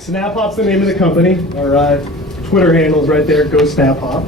SnapHop's the name of the company. Our Twitter handle is right there, Go SnapHop.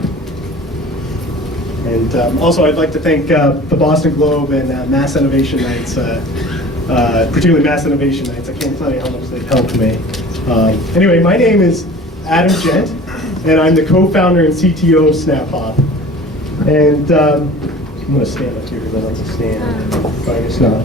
And also I'd like to thank the Boston Globe and Mass Innovation Nights, particularly Mass Innovation Nights. I can't tell you how much they've helped me. Anyway, my name is Adam Gent, and I'm the co-founder and CTO of SnapHop. And I'm going to stand up here because I like to stand. It's not.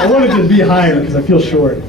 I wanted to be higher because I feel short.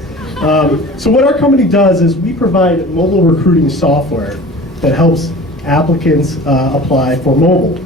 So what our company does is we provide mobile recruiting software that helps applicants apply for mobile,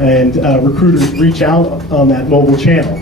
and recruiters reach out on that mobile channel.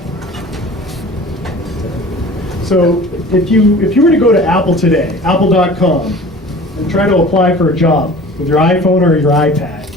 So if you were to go to Apple today, apple.com, and try to apply for a job with your iPhone or your iPad,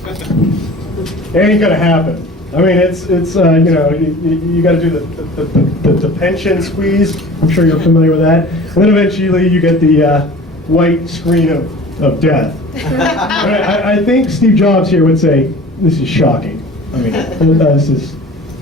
it ain't gonna happen. I mean, it's you know, you got to do the pension squeeze. I'm sure you're familiar with that. And then eventually you get the white screen of death. I think Steve Jobs here would say, this is shocking. I mean, this is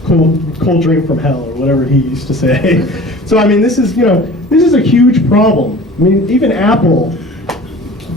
cold drink from hell, or whatever he used to say. So I mean, this is a huge problem. I mean, even Apple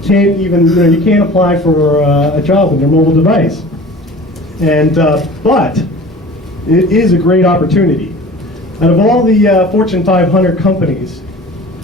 can't even, you can't apply for a job with your mobile device. And but it is a great opportunity. Out of all the Fortune 500 companies,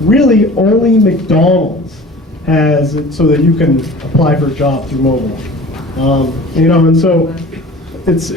really only McDonald's has it so that you can apply for a job through mobile. And so it's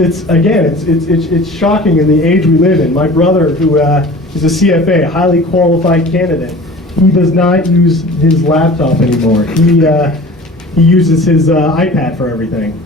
shocking in the age we live in. My brother, who is a CFA, a highly qualified candidate, he does not use his laptop anymore. He uses his iPad for everything,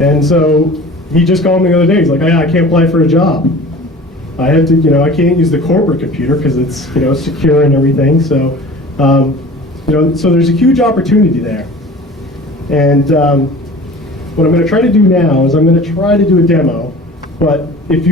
and so. He just called me the other day. He's like, I can't apply for a job. I have to, I can't use the corporate computer because it's, secure and everything. So, so there's a huge opportunity there. And what I'm going to try to do now is I'm going to try to do a demo. But if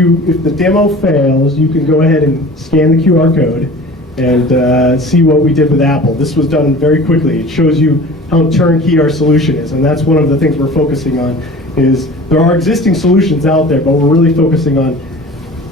the demo fails, you can go ahead and scan the QR code and see what we did with Apple. This was done very quickly. It shows you how turnkey our solution is, and that's one of the things we're focusing on. Is there are existing solutions out there, but we're really focusing on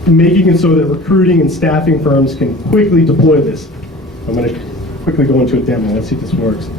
making it so that recruiting and staffing firms can quickly deploy this. I'm going to quickly go into a demo. Let's see if this works.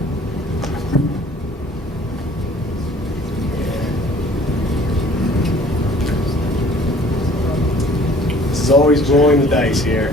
This is always rolling the dice here.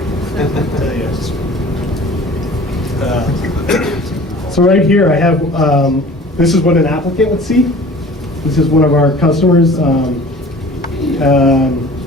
So right here I have, this is what an applicant would see. This is one of our customers. I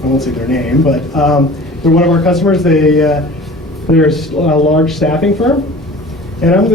won't say their name, but they're one of our customers. They're a large staffing firm, and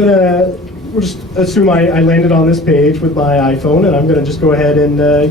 we'll just assume I landed on this page with my iPhone, and I'm going to just go ahead and I'm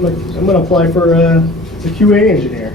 going to apply for a QA engineer.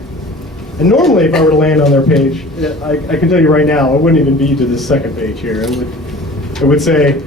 And normally, if I were to land on their page, I can tell you right now, it wouldn't even be to this second page here. It would say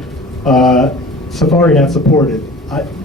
Safari not supported.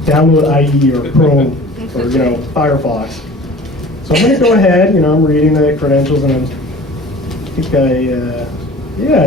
Download IE or Chrome or Firefox. So I'm going to go ahead. I'm reading the credentials, and I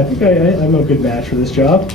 think I'm a good match for this job.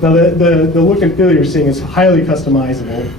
Now the look and feel you're seeing is highly customizable.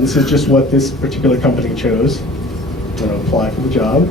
This is just what this particular company chose. I'm going to apply for the job.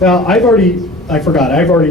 Now I've already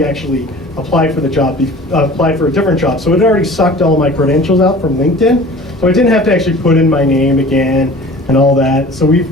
actually applied for the job, applied for a different job. So it already sucked all my credentials out from LinkedIn. So I didn't have to actually put in my name again and all that. So we've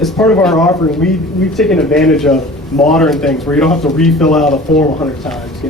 as part of our offering, we've taken advantage of modern things where you don't have to refill out a form 100 times.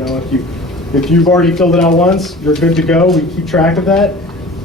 If you've already filled it out once, you're good to go. We keep track of that.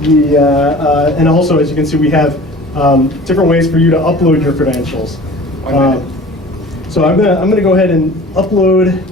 And also, as you can see, we have different ways for you to upload your credentials. So I'm gonna go ahead and upload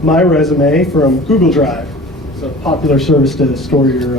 my resume from Google Drive. It's a popular service to store your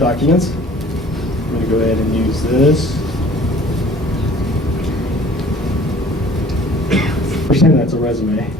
documents. I'm going to go ahead and use this. Pretend that's a resume.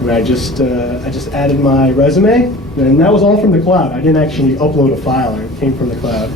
And I just added my resume, and that was all from the cloud. I didn't actually upload a file. It came from the cloud.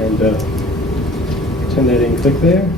And pretend I didn't click there.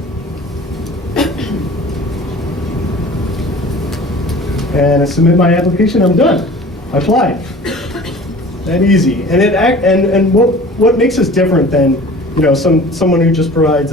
And I submit my application. I'm done. I applied. That easy. And what makes us different than someone who just provides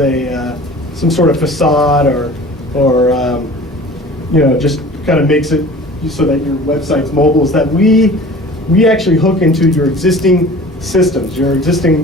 some sort of facade or or just kind of makes it so that your website's mobile, is that we actually hook into your existing systems,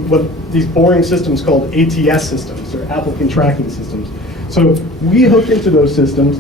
what these boring systems called ATS systems, or applicant tracking systems. So we hook into those systems,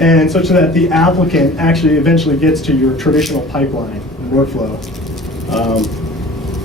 and such that the applicant actually eventually gets to your traditional pipeline and workflow.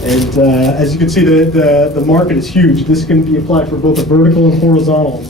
As you can see, the market is huge. This can be applied for both a vertical and horizontal.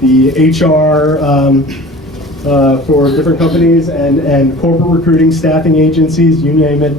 The HR for different companies and corporate recruiting, staffing agencies, you name it,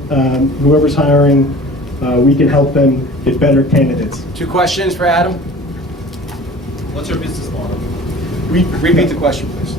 whoever's hiring, we can help them get better candidates. 2 questions for Adam. What's your business model? Repeat the question, please.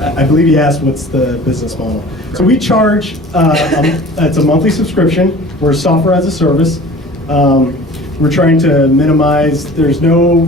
I believe he asked what's the business model. So we charge, it's a monthly subscription. We're software as a service. We're trying to minimize, there's no,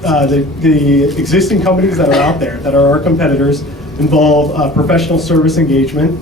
the existing companies that are out there that are our competitors involve professional service engagement.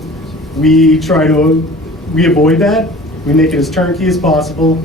We avoid that. We make it as turnkey as possible.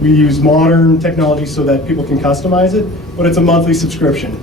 We use modern technology so that people can customize it, but it's a monthly subscription.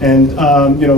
And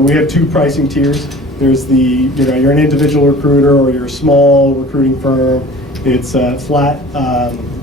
we have 2 pricing tiers. There's you're an individual recruiter or you're a small recruiting firm. It's a flat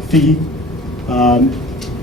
fee.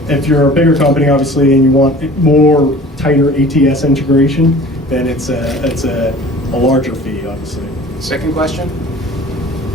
If you're a bigger company, obviously, and you want more tighter ATS integration, then it's a larger fee, obviously. Second question.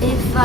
If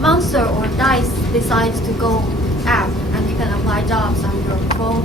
Monster or Dice decides to go app and you can apply jobs on your phone,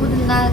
wouldn't that,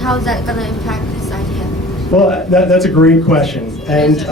how's that going to impact this idea? Well, that's a great question. And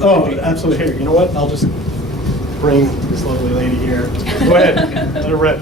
oh, absolutely. Here, you know what? I'll just bring this lovely lady here. Go ahead. Let her rip.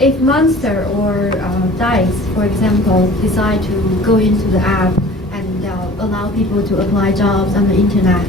If Monster or Dice, for example, decide to go into the app and allow people to apply jobs on the internet,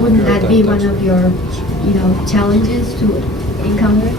wouldn't that be one of your, challenges to encounter?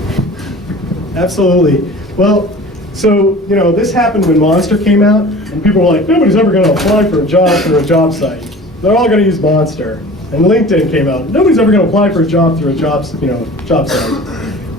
Absolutely. Well, so this happened when Monster came out, and people were like, nobody's ever going to apply for a job through a job site. They're all going to use Monster. And LinkedIn came out. Nobody's ever going to apply for a job through a job site.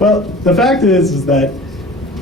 Well, the fact is that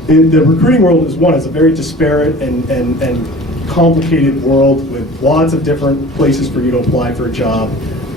the recruiting world is a very disparate and complicated world with lots of different places for you to apply for a job,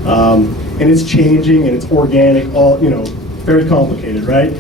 and it's changing and it's organic, all very complicated, right?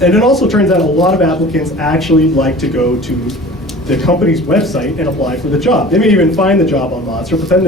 And it also turns out a lot of applicants actually like to go to the company's website and apply for the job. They may even find the job on Monster, but then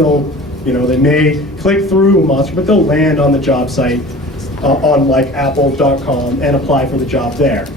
they may click through Monster, but they'll land on the job site on like apple.com and apply for the job there.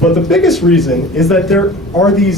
But the biggest reason is that there are the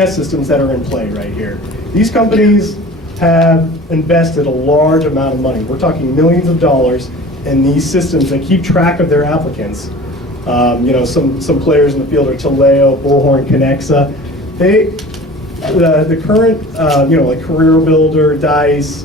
ATS systems that are in play right here. These companies have invested a large amount of money. We're talking millions of dollars in these systems that keep track of their applicants. Some players in the field are Taleo, Bullhorn, Connexa. The current, like Career Builder, Dice,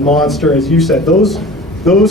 Monster, as you said, those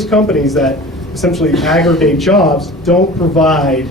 companies that essentially aggregate jobs don't provide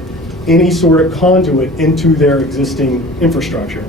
any sort of conduit into their existing infrastructure.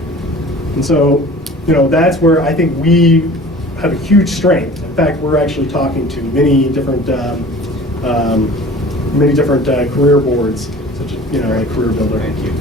And so, that's where I think we have a huge strength. In fact, we're actually talking to many different career boards, such as, like Career Builder. Thank you.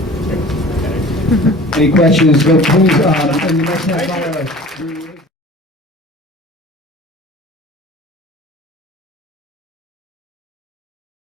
Any questions? Please, in the next half hour,